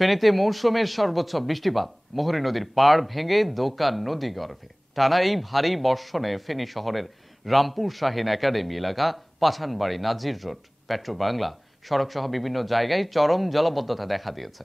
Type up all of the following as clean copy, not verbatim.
ফেনীতে মৌসুমের সর্বোচ্চ বৃষ্টিপাত, মুহুরী নদীর পাড় ভেঙে দোকান নদী গর্ভে। টানা এই ভারী বর্ষণে ফেনী শহরের রামপুর শাহীন একাডেমি এলাকা, পাঠানবাড়ি, নাজির রোড, পেট্রো বাংলা সড়ক সহ বিভিন্ন জায়গায় চরম জলাবদ্ধতা দেখা দিয়েছে।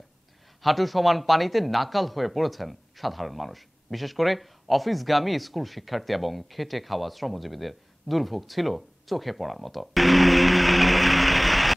হাঁটু সমান পানিতে নাকাল হয়ে পড়েছেন সাধারণ মানুষ। বিশেষ করে অফিসগামী স্কুল শিক্ষার্থী এবং খেটে খাওয়া শ্রমজীবীদের দুর্ভোগ ছিল চোখে পড়ার মতো।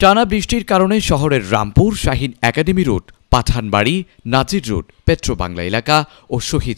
টানা বৃষ্টির কারণে শহরের রামপুর শাহীন একাডেমি রোড, পাঠানবাড়ি, নাজির রোড, পেট্রো বাংলা এলাকা ও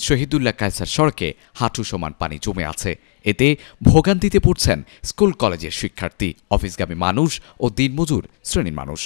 শহীদুল্লাহ কায়সার সড়কে হাঁটু সমান পানি জমে আছে। এতে ভোগান্তিতে পড়ছেন স্কুল কলেজের শিক্ষার্থী, অফিসগামী মানুষ ও দিনমজুর শ্রেণীর মানুষ।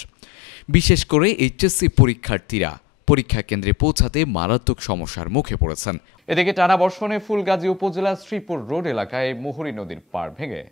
বিশেষ করে এইচএসসি পরীক্ষার্থীরা পরীক্ষা কেন্দ্রে পৌঁছাতে মারাত্মক সমস্যার মুখে পড়েছেন। এদিকে টানা বর্ষণে ফুলগাজী উপজেলার শ্রীপুর রোড এলাকায় মুহুরী নদীর পাড় ভেঙে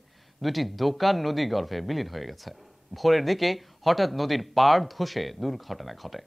দুটি দোকান নদী গর্ভে বিলীন হয়ে গেছে। ভোরের দিকে হঠাৎ নদীর পাড় ধসে দুর্ঘটনা ঘটে।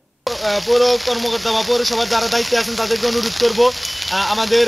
পৌর কর্মকর্তা বা পৌরসভার যারা দায়িত্বে আছেন তাদেরকে অনুরোধ করব, আমাদের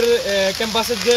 ক্যাম্পাসের যে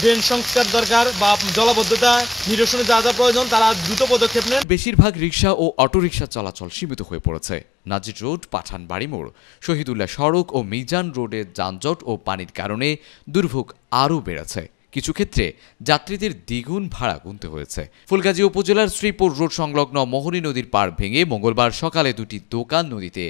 ড্রেন সংস্কার দরকার বা জলাবদ্ধতা নিরসনে যা যা প্রয়োজন তারা দ্রুত পদক্ষেপ নেন। বেশিরভাগ রিকশা ও অটোরিকশা চলাচল সীমিত হয়ে পড়েছে। নাজির রোড, পাঠানবাড়ি মোড়, শহীদুল্লাহ সড়ক ও মিজান রোডের যানজট ও পানির কারণে দুর্ভোগ আরও বেড়েছে। কিছু ক্ষেত্রে যাত্রীদের দ্বিগুণ ভাড়া গুনতে হয়েছে। ফুলগাজী উপজেলার শ্রীপুর রোড সংলগ্ন মুহুরী নদীর পাড় ভেঙে মঙ্গলবার সকালে দুটি দোকান নদীতে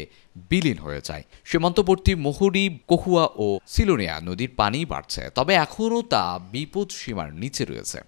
বিলীন হয়ে যায়। সীমান্তবর্তী মুহুরী, কহুয়া ও সিলোনিয়া নদীর পানি বাড়ছে, তবে এখনও তা বিপদ সীমার নিচে রয়েছে।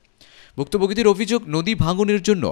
ভুক্তভোগীদের অভিযোগ, নদী ভাঙনের জন্য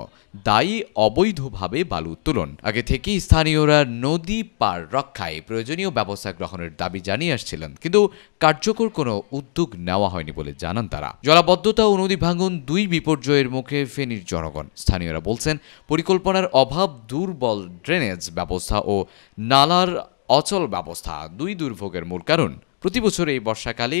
দায়ী অবৈধভাবে বালু উত্তোলন। আগে থেকেই স্থানীয়রা নদী পার রক্ষায় প্রয়োজনীয় ব্যবস্থা গ্রহণের দাবি জানিয়ে আসছিলেন, কিন্তু কার্যকর কোনো উদ্যোগ নেওয়া হয়নি বলে জানান তারা। জলাবদ্ধতা ও নদী ভাঙন দুই বিপর্যয়ের মুখে ফেনীর জনগণ। স্থানীয়রা বলছেন, পরিকল্পনার অভাব, দুর্বল ড্রেনেজ ব্যবস্থা ও নালার অচল ব্যবস্থা দুই দুর্ভোগের মূল কারণ। প্রতি বছর এই বর্ষাকালে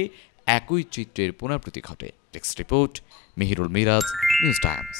একই চিত্রের পুনরাবৃত্তি ঘটে। Text report, Mihirul Miraj, news Times.